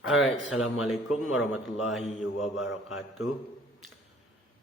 Alright, Assalamualaikum warahmatullahi wabarakatuh.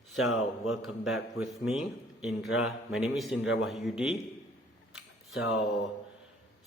So, welcome back with me, Indra. My name is Indra Wahyudi. So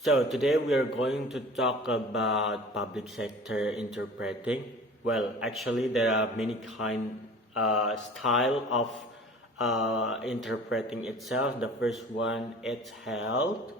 today we are going to talk about public sector interpreting. Well, actually, there are many style of interpreting itself. The first one it's health,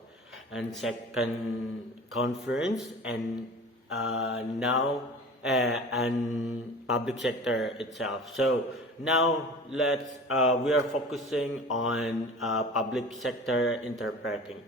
and second conference, and now and public sector itself. So now we are focusing on public sector interpreting.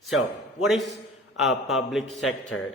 So what is public sector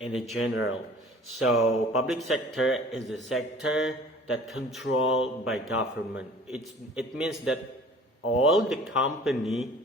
in a general? So public sector is the sector that controlled by government. It means that all the company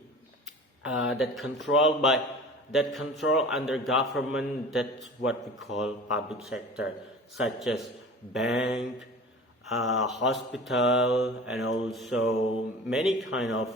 that control under government, that's what we call public sector, such as bank, hospital, and also many kind of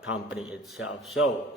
company itself. So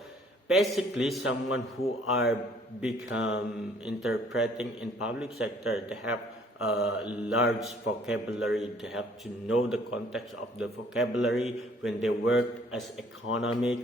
basically, someone who are become interpreting in public sector, they have a large vocabulary. They have to know the context of the vocabulary when they work as economic,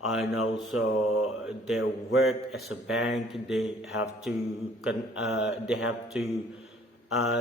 and also their work as a bank. They have to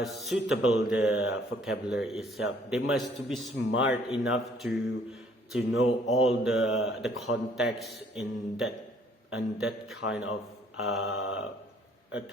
suitable the vocabulary itself. They must be smart enough to know all the context in that kind of a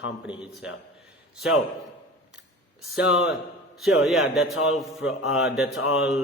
company itself. So yeah, that's all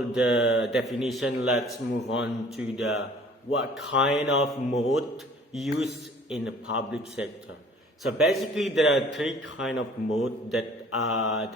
the definition. Let's move on to the what kind of mode used in the public sector. So basically, there are three kind of mode that I'm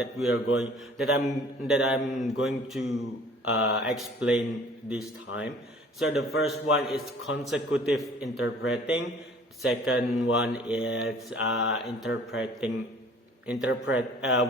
going to explain this time. So the first one is consecutive interpreting. Second one is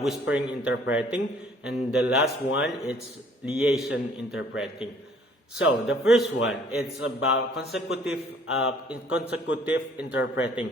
whispering interpreting, and the last one is liaison interpreting. So the first one, it's about consecutive interpreting.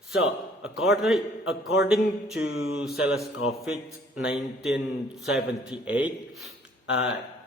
So according to Seleskovich, 1978,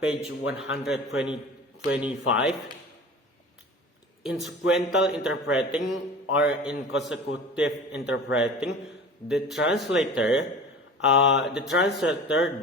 page 125, in sequential interpreting or in consecutive interpreting, the translator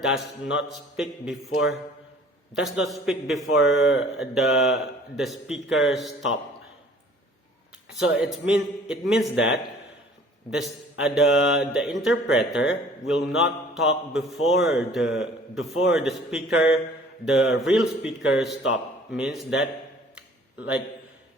does not speak before the speaker stop. So it means that the interpreter will not talk before the real speaker stop. Means that, like,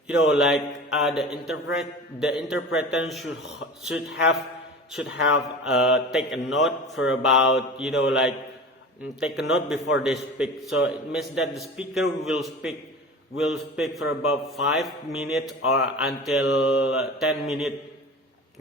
the interpreter should have take a note for about, take a note before they speak. So it means that the speaker will speak for about 5 minutes or until 10 minutes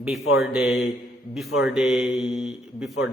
before they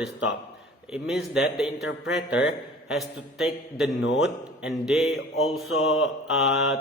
stop. It means that the interpreter has to take the note, and they also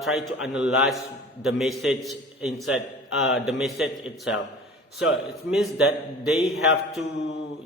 try to analyze the message inside the message itself. So it means that they have to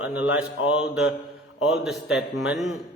analyze all the statement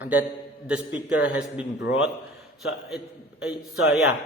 that the speaker has been brought. So yeah.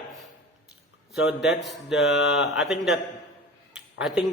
So that's I think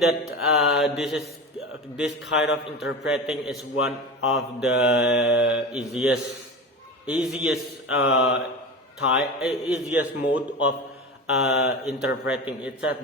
that this kind of interpreting is one of the easiest mode of interpreting itself,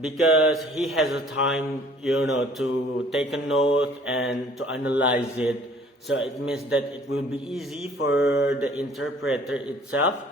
because he has a time to take a note and to analyze it. So it means that it will be easy for the interpreter itself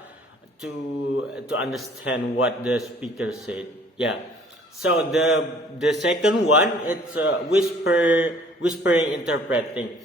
to understand what the speaker said. Yeah. So the second one, it's whispering interpreting.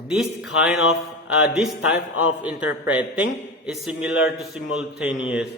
This type of interpreting is similar to simultaneous.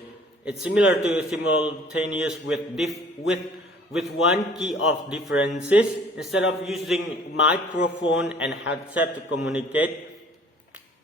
It's similar to simultaneous with one key of differences. Instead of using microphone and headset to communicate,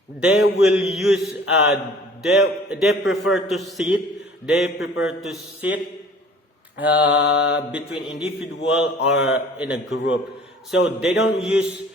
they will use they prefer to sit they prefer to sit between individual or in a group. So they don't use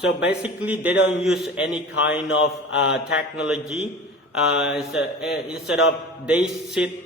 so basically they don't use any kind of technology. Instead of they sit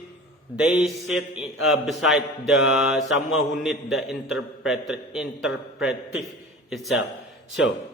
beside the someone who need the interpretive itself. So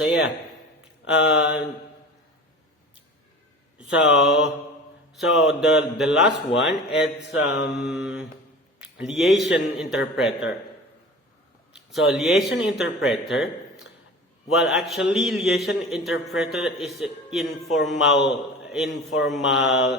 yeah. So the last one, it's liaison interpreter. So liaison interpreter, well, actually liaison interpreter is informal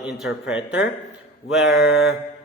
interpreter where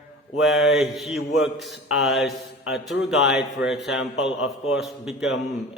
he works as a tour guide, for example. Of course, become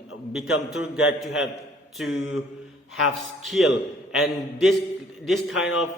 tour guide, you have to have skill, and this kind of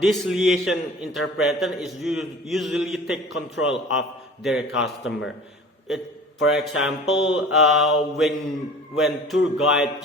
this liaison interpreter is usually take control of their customer. For example, when tour guide,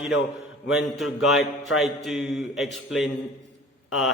when tour guide try to explain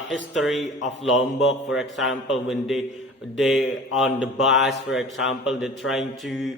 history of Lombok, for example, when they on the bus, for example, they're trying to,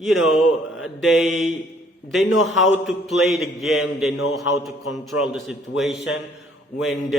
they know how to play the game, they know how to control the situation when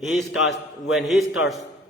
his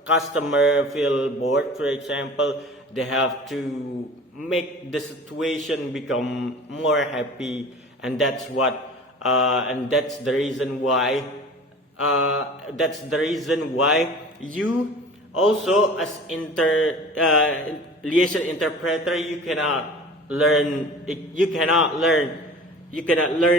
customer feel bored, for example. They have to make the situation become more happy, and that's the reason why you also as liaison interpreter, you cannot learn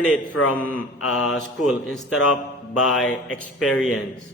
it from school, instead of by experience.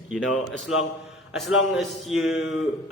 As long as you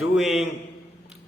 doing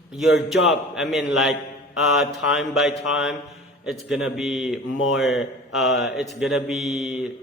your job, I mean, like time by time, it's gonna be more it's gonna be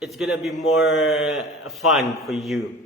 it's gonna be more fun for you.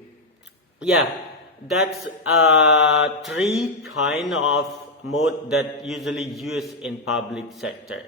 Yeah, that's 3 kind of mode that usually used in public sector.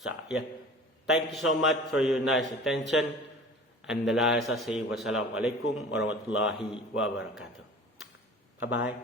So yeah, thank you so much for your nice attention, and the last I say wassalamualaikum warahmatullahi wabarakatuh. Bye bye.